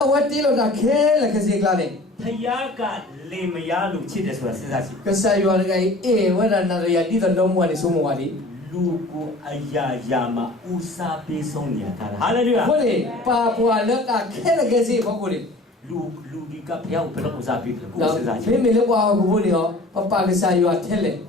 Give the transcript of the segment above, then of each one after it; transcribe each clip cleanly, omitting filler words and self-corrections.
What deal of that care like a ziglane? Tayaga Lemaya Lucides was Sassi. Because you are a whether another didn't know what is Sumwadi. Lugu Ayayama Usa Pesonia. Hallelujah. Holy Papa look at Kelagazi Poguri. Lugica Pia Pelosapi. Maybe look out Gudio, Papa say you are telling.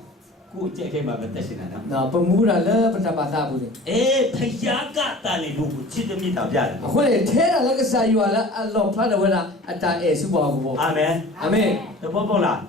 Good came up at Tessina. Now, Bermuda love and Tabata. Eh, Tayaga Tali Lugu, Chitamita. Holy tell like a say you are a long plan of weather at that is Subago. Amen. Amen. The Bobola.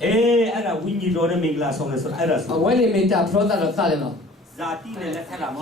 Eh, I don't win you don't make glass on the Eras. When they made that product of Talino. Zati and Lakaram.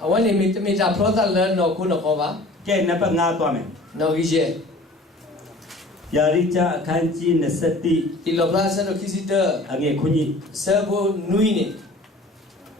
When they made that product learn no Kunokova. Get never Natome. No, is yet. Yarita Kanji Nesati. Ilobras and Kissiter. Again, Kuni. Servo Nuini.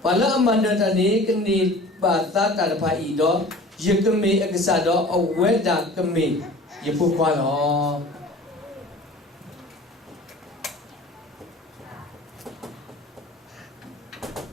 Pala Amanda Tani can need Bata Tarapaido. You can make a Casado or where that can make. You put one on.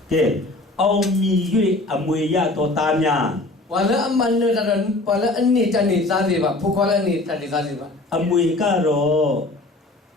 Okay. Oh, me, Amuya Totania. Pala Amanda Taran, Pala Anita Nizadiva, Pukola Nita Nizadiva. Amuikaro.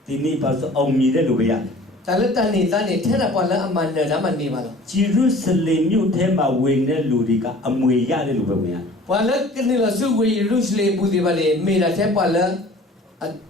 Tinipas of me, the Lubia. Talata Nizani, Terapala Amanda Namaniva. Jerusalem, you tema win the Ludica, Amuya the Lubia. Pala Canilla Suwi, loosely Budivale, made a Tepala.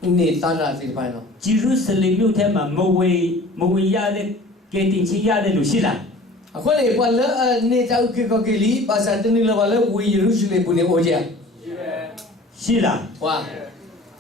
Nitana Filipino. Jerusalem, you tema Moe, getting Chia de Lucilla. According to Nita Kikokili, Basatanilla, we usually put in Oja. Sheila. Wow.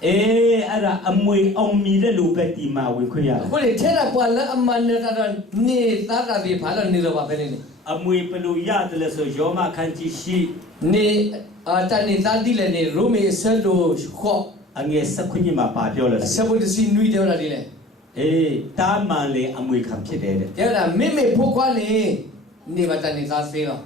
Eh, Amui on me the Lupetima, we could have. When they tell a Pala, a man that need that the Palanilla Penny. Amui Peluya, the Leso Joma, Kanji she. Ne Tani Tadile, Rumi, Sendo, Hawk, And yes, Sakunima Padiola. Suppose to see Nui de Radile. Eh, Tamale Amui Campede. There are Mimi Pokwane, Nivatani Tasvilla.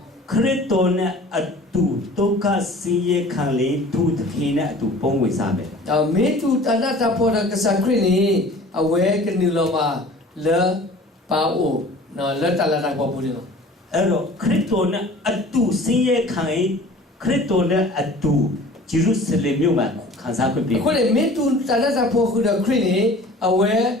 Creton at two, Toka see Kali, two the Kina to Pong with Sabe. Now, me to Tanata Pora Casacrini, awake in Niloma, Le Pao, no, let Alana Populino. Ero, Creton at two, see Kai, Creton at two, Jerusalem, human, Kazaku be. When me to Tanata Pokuda Crini, aware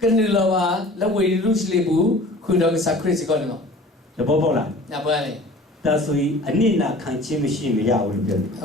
Canilova, the way loosely boo, could have sacrificed. The Bobola. Nabani. That's why Anina can't change him.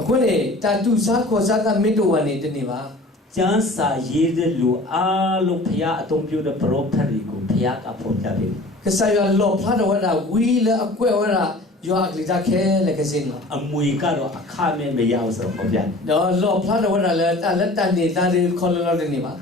When Tatu Sako Saka Midowani Deniva. Jansa Yed Lu Alupia, don't build a properigo, Piaka Potabi. Kasaya law, Padawada, Wheeler, Aquera, you are Glitake, like a sin. A Muicado, a Carmen Mayas of Popian. The law, Padawada, let Tani Tani Colonel Deniva.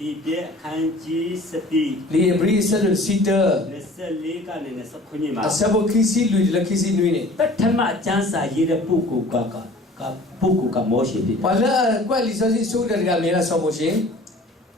Ide Kanji Sati. Lee Breeze, Sitter. Nesalica and Nesakunima. A Sabo Kisi, Lucky Nuini. But Tama Jansa Yed Puku Kaka, Puku Kamoshi. Pala, quite is so that Gamera Samoshi.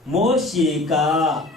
Moshika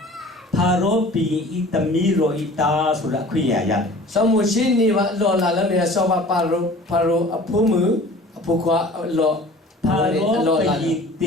Paropi Itamiro Ita Suraquia. Some machine, Lola, Lamia Sova Paro, a Pumu, a Pukwa, Law, Paropi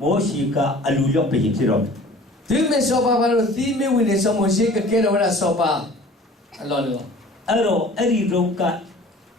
Moshika Aluyo Pehitiro. Theme Sopa Paro, theme with some Moshika Kera Sopa. Alolo. Ero, Eri Roka,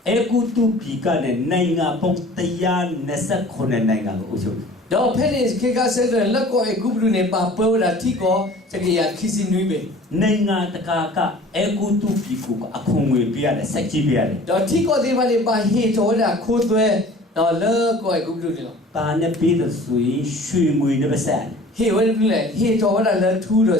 Ekutu Pika, and Nanga Pontayan Nessa Konanga Usu. The pennies Kika said, Look or a Gubrune Papo, a Tico, Takia kissing Nube. Nanga Takaka, Ekutu Piku, a Kungwe Pia, the Seki Bear. The Tico divided by heat or a cold way, no look or a Gubrune. Pana Peter Sui, Shumui never said. He went like he told a learned to the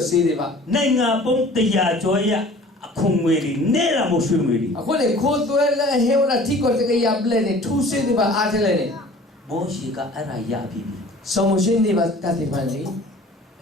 city. Nanga Pontaya Joya, a Kungwe, Nera Moshumuri. According to cold well, he would a Tico take a blending 2 city by artillery. Moshika Araya Bibi. Some machine was Tatifani.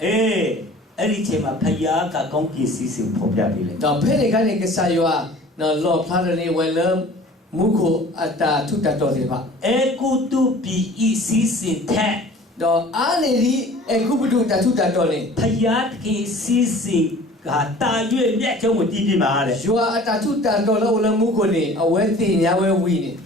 Eh, anything a Payaka Gonki season Popabile. The penny Sayua, no law pardon well, Muko at the Tutatoriva. Ekutu P.E. season 10. The Annie a Gubudu Tatutadoni. Payaki season Gata, you and Yakan with Didi Mare. You are at a $2 Mukoni, a wedding, Yahweh winning.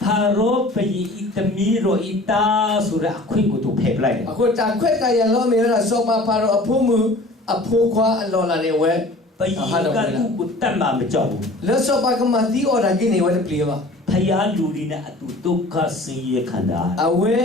Paro Pay Itamiro Ita Sura Quingo to pay blind. I could have quite a yellow mirror, Sopa Paro, a Pumu, a Pokwa, and Lola, they were. But you got to put them on the job. Let's so back on my tea or a guinea, what a plea. ဖယားလူတွေနဲ့အတူဒုက္ခဆင်းရဲခံတာ အဝဲ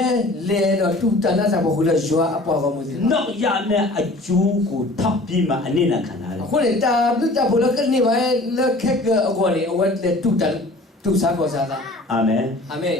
လေတော့တူတနာစာဘခုလဲရွာအပေါ်ကောင်းမှုစီ နောက်ရမယ့်အကျိုးကိုထောက်ပြီးမှအနစ်နာခံတာလေ အခုလေတာပြုတာဘလို့ကနေပါလက်ခက်ကအကောလေအဝဲလေတူတန်တူစားကောစားတာ အာမင် အာမင်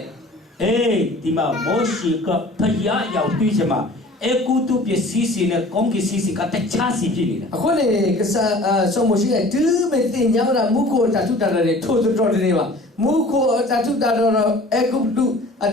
ဒီမှာမောရှိကဖယားရောက်တွေ့ချင်မှာအကူတူပစ္စည်းစီနဲ့ကောင်းကစီစီကတခြားစီဖြစ်နေတာ အခုလေကစားဆောင်းမရှိတဲ့ဒူးမတင်ညောင်းတာမုကိုတာထုတာတယ်ထိုးတော်တယ်ပါမုကိုတာထုတာတော့အကုတူ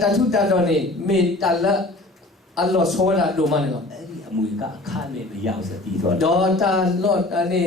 တာထုတာတော့နေမေတလာအလောဆောလာဒိုမန်နော် အဲ့ဒီအမွေကအခမဲ့မရောက်စတီတော့ ဒေါ်တာလော့အနေ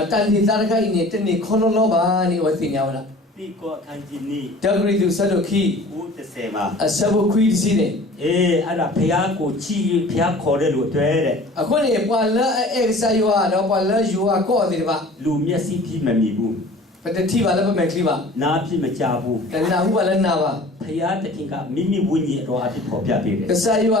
တန်ဒီသားခိုင်းနေတနေ့ခေါလောပါနေဝတင်ညောင်းတာ ဒီကောအခန်းကြီးနီ ဒဂရီသူဆဒိုခီ ဦး30မှာ အဆဘခွီစီနေ အဲ့ဒါဖယားကိုချီဖယားခေါ်တဲ့လူတွေတဲ့ အခုလေပွာလာအဲဆာယွာတော့ပွာလာယွာကောတယ်ပါ လူမျက်စိဖြစ်မမြင်ဘူး ပတတိပါလည်းမခလီပါ နားဖြစ်မကြဘူး တနာဟုပါလည်းနာပါ ဖယားတခင်ကမိမိဝိညာဉ်တော်အဖြစ်ပေါ်ပြပေးတယ် ကဆာယွာ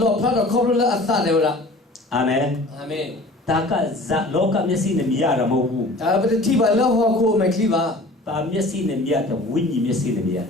လော့ဖတ်တော့ခေါပလအသတယ်လား အာမင် အာမင် ဒါကဇာလောကမျက်စိနဲ့မြင်ရတာမဟုတ်ဘူး ဒါပတတိပါလောဟောကိုမခလီပါ ဒါမျက်စိနဲ့မြင်တဲ့ဝိညာဉ်မျက်စိနဲ့မြင်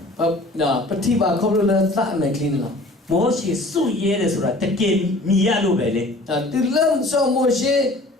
နော်ပတိပါခေါပလသမခလီနော် မောရှိစွရဲတယ်ဆိုတာတကယ်မြင်ရလို့ပဲလေ ဒါတိလမ်ဆောမိုရှိ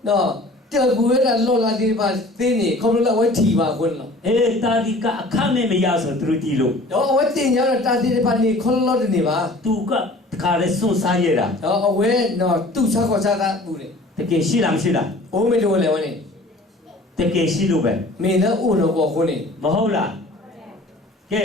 နော်တကူရလောလာဒီပါတင်းနေခေါပလဝတ်တီပါခွန်းနော် တာဒီကအခမဲ့မရဆိုသူတို့ဒီလို့ တော့ဝတ်တင်ရတာတိပါနေခေါလောနေပါ သူကတခါလဲစွန့်စားရတာ တော့အဝဲနော်သူ့စားခေါ်စားတာဘူးလေ တကယ်ရှိလားမရှိလား အိုးမေလို့လေဝနေ တကယ်ရှိလို့ပဲ မင်းလည်းအိုးတော့ကိုခွန်းနေ မဟုတ်လားကဲ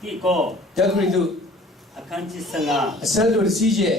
ဒီကော ဒဂရီသူ အခန်းကြီး15 အဆဒိုစီဂျေ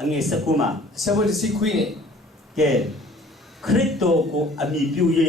အငယ်19မှာ အဆဘဒစီခွီနေ ကဲခရစ်တော်ကိုအမိပြု၍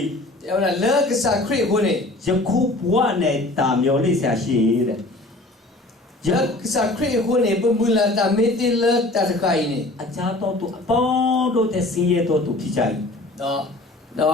အဲ့ဒါလက်ကစားခရစ်ခွန်းနေ ယခုဘဝနဲ့တာမျောလေးဆရာရှိတဲ့ Yak sa kri khone pemula ta metil ta kai ni. အချားတော်သူအပေါင်းတို့တဲ့ဆင်းရဲတော်သူဖြစ်ကြ၏ Do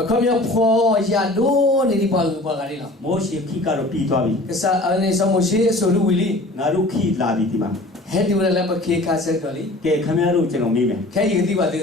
akom yo pho ya do ni di pa pa ga ni la. မောရှိခိကတော့ပြီးသွားပြီ Sa ane sa mo she so lu wili. ငါတို့ခိလာပြီဒီမှာ He di wala la pa ke ka sa ko li. ကဲခင်ဗျားတို့ကျွန်တော်မေးမယ် Ke yi di ba de.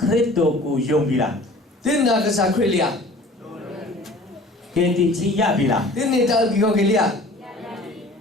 ခရစ်တော်ကိုယုံပြီလား Tin na ka sa kri li ya. ကဲတင်ချရပြီလား Tin ni ta ki ko ke li ya.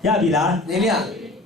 ရပြီလား Ni li ya.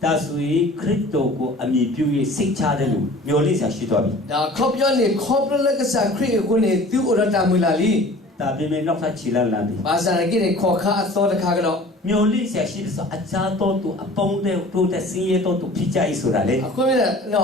ဒါဆိုရင်ခရစ်တော်ကိုအမိပြု၍စိတ်ချတဲ့လူမျောလေးဆရာရှိသွားပြီ Da khop yo ni khop la ka sa kri khone tu ora ta mu la li. ဒါပြင်မဲ့နောက်ထပ်ခြေလမ်းလမ်းပြီ Ba sa na ki ni kho kha a so da kha ga do. မျောလေးဆရာရှိတယ်ဆိုအချားတော်သူအပေါင်းတဲ့တို့တဲ့ဆင်းရဲတော်သူဖြစ်ကြ၏ဆိုတာလေ Ako mi no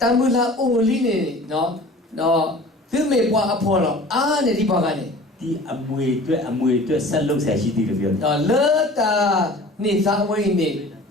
ta mu la o li ni no tu me pa a pho lo. Ah ni di pa ga ni. ဒီအမွေအတွက်ဆက်လုပ်ဆရာရှိသေးတယ်ပြောတယ် တော့လတာနေသာဝိနေ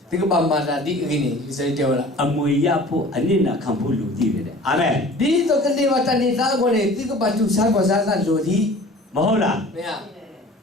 ဒီကဘာမာတာဒီအင်းနေဒီစတဲ့ဝလား အမွေရဖို့အနစ်နာခံဖို့လူတည်တယ်တဲ့အာမင် ဒီတော့ကနေဝတနေသာကိုနေဒီကဘာသူစားကိုစားကလို့ဒီ မဟုတ်လား မရ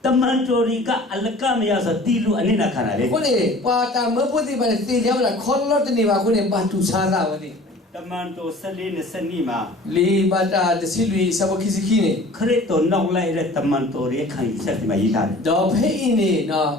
တမန်တော်ရီကအလကမရဆိုတီလူအနစ်နာခံတာလေ ခုနေပါတာမဖို့ဒီပါစေကြလားခေါ်လို့တနေပါခုနေပါသူစားတာဝဒီ တမန်တော်14နဲ့12မှာ လီပါတာတစီလူစဘခိစခိနေ ခရစ်တော်နောက်လိုက်တဲ့တမန်တော်ရဲ့ခံယူချက်ဒီမှာရေးထားတယ် တော့ဖေးနေနော်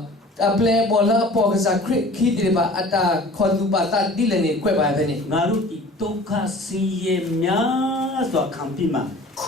အပလေဘောလာပေါ်ကစားခရစ်ခီဒီပါအတာခေါ်သူပါတာဒီလည်းနေခွဲပါပဲနေ ငါတို့ဒီဒုက္ခဆင်းရဲများစွာခံပြီးမှ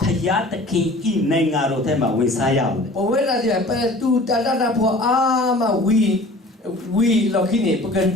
ဖယားတခင်ဤနိုင်ငံတော်ထဲမှာဝင်စားရအောင်လေ ပဝဲလာတဲ့ပဲတူတာတာဖောအာမဝီလော်ခိနေပကန်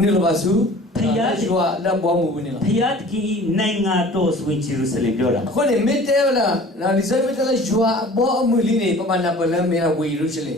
နေလဘာစုဖယားကျွာလာဘောမူနေလား ဖယားတခင်ဤနိုင်ငံတော်ဆိုရင်ဂျေရုဆလင်ပြောတာ ခုနေမစ်တဲလာနာလီဇမစ်တဲလာကျွာဘောမူလီနေပမနာပလမေရာဝီရုချလေ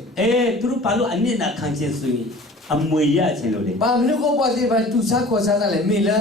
သူတို့ဘာလို့အနစ်နာခံခြင်းဆိုရင်အမွေရခြင်းလို့လေ ဘာမနုကိုပါသေးပါသူစားခေါ်စားတယ်မေလာ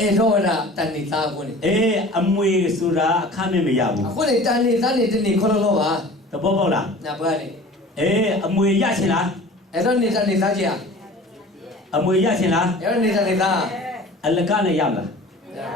အဲ့တော့ရာတန်နေတာခုနေ အမွေဆိုတာအခမဲ့မရဘူး အခုနေတန်နေတာနေတနေခေါ်လို့ပါ တဘောပေါက်လား နာပါနေ အမွေရခြင်းလား အဲ့တော့နေတာကြီး အမွေရခြင်းလား အဲ့တော့နေတာ အလကနဲ့ရမလား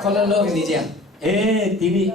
ခေါ်လို့နေကြ ဒီနေ့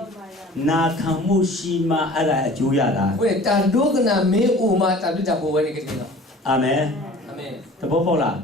နာခံမှုရှိမှအဲ့ဒါအကျိုးရတာ ခုနေတန်ဒုကနာမေအိုမာတပိတာဘောဝဲနေကြတယ်နော် အာမင် အာမင် တဘောပေါက်လား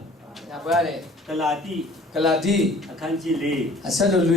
နာပါနေ ဂလာတိ ကလာတီ အခန်းကြီး၄ အဆက်လို့လူ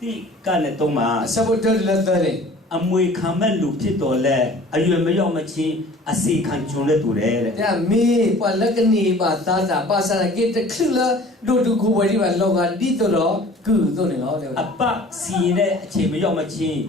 တိကနဲ့တုံးမှာ အဆက်ဘတ်တယ်လက်တယ် အမွေခံမဲ့လူဖြစ်တော်လဲအရွယ်မရောက်မချင်းအစီခံဂျုံနဲ့တူတယ်တဲ့ ဒါမေပလကနေပါသာသာပါစရကေတခလဒိုဒုကိုဝရီပါလောကဒီတော့ကူတော့နေတော့လေ အပစီနဲ့အခြေမရောက်မချင်း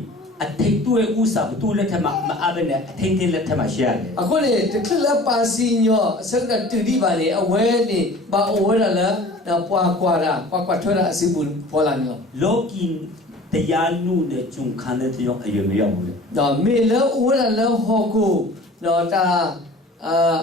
အထိတ်တွေဥစားဘူးလက်ထက်မှာမအားပဲနဲ့အထိတ်ထိတ်လက်ထက်မှာရှိရတယ် အခုလေတခလပါစီညောအစကတူဒီပါလေအဝဲနေဘာအဝဲရလားတော့ပွားကွာတာပွားကွာထွရအစီဘူးပေါ်လာနော် လောကီတရားနုနဲ့ဂျုံခန်းတဲ့ကြောင့်အယမရောက်ဘူးလေ တော့မေလောအဝဲရလောဟောကိုတော့တာအာ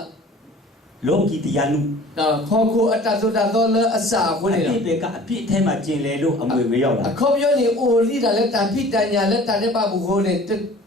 လောကီတရားနု တော့ခေါ်ကိုအတဆိုတာတော့လအစာခု အ နေ ပြ တော့ စ်တွေကအပြစ်ထဲမှာကျင်လေလို့အမွေမရောက်တာ အခုပြောနေအိုလိတာလက်တာဖိတညာလက်တာတဲ့ပါဘူးဟိုနေ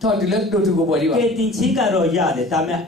ထော်ဒီလက်တို့သူကိုပေါ်ဒီပါ ကဲတင်ချင်းကတော့ရတယ်ဒါမဲ့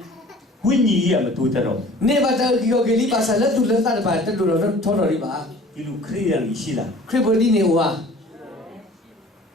ဝိညာဉ်ကြီးကမတူတော့ နေပါတော့ဒီကိုဂလီပါဆာလက်သူလက်တာပါတက်လို့တော့ထော်တော်ဒီပါ ဒီလိုခရိယန်ကြီးရှိလား ခရစ်ဘဒီနေဟိုဟာ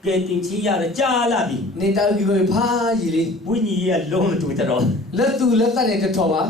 ကဲတင်ချင်းရတယ်ကြားလာပြီ နေတာဒီကိုဖားကြီးလေ ဝိညာဉ်ကြီးကလုံးမတူတော့ လက်သူလက်တာနဲ့ထော်ပါ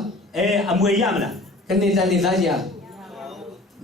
အမွေရမလား ကနေတန်နေသားကြီး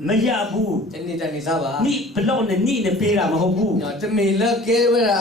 မရဘူး တနေ့တနေ့စားပါ နိဘလောက်နဲ့နိနဲ့ပေးတာမဟုတ်ဘူး နော်တမေလကဲဝရာ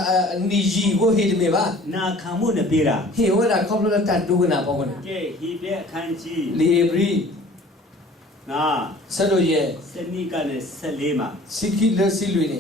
နီဂျီကိုဟေးတမေပါ နာခံမှုနဲ့ပေးတာ ဟေးဝရာကောပလတတ်ဒူကနာပေါ့ကွန်း ကဲဟိပြအခန်းကြီး လီဘရီ နာ ဆလိုရဲ့ စနိကနဲ့14မှာ စီကီလက်စီလွေနေ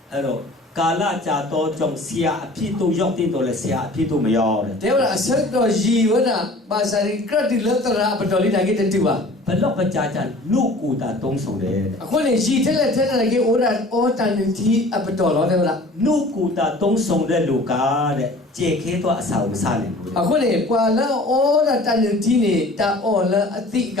အဲ့တော့ကာလကြာတော့ကြောင့်ဆရာအဖြစ်တို့ရောက်တဲ့တော့လဲဆရာအဖြစ်တို့မရောက်တဲ့ တဲဝရာအဆက်တော့ဂျီဝရာပါစာရီကရတီလက်တရာပတော်လီနာကိတတူပါ ဘလောက်ပကြာကြာနှုတ်ကိုတာတုံးဆောင်တယ် အခုနေဂျီထဲလက်ထဲတကေအိုရာအော်တန်တီအပတော်လောတဲ့ဝရာ နှုတ်ကိုတာတုံးဆောင်တဲ့လူကတဲ့ကျေခဲတော့အစာကိုစားနေဘူး အခုနေပွာလာအော်ရာတန်တီနေတာအော်လာအတိက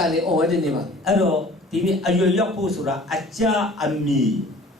နေအော်တဲ့နေပါ အဲ့တော့ဒီနေ့အရွယ်ရောက်ဖို့ဆိုတာအကြအမီ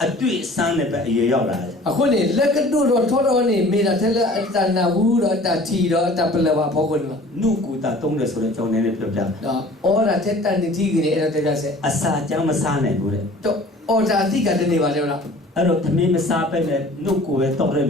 အတွေ့အစမ်းနဲ့ပဲအရွယ်ရောက်လာတယ် အခုနေလက်ကတူတော့ထောတော်နေမေတာထဲလက်အတနာဘူးတော့တတီတော့တပလဝပေါ့ကွန်းနော် နှုတ်ကိုတာတုံးတယ်ဆိုတဲ့အကြောင်းနည်းနည်းပြောပြ တော့အော်ရာတဲ့တန်တီကနေအဲ့ဒါတက်ဆက် အစာကြောင်းမစားနိုင်ဘူးတဲ့ တော့အော်ဒါအတိကတနေပါလေလား အဲ့တော့သမင်းမစားပဲနဲ့နှုတ်ကိုပဲတောက်တဲ့လူ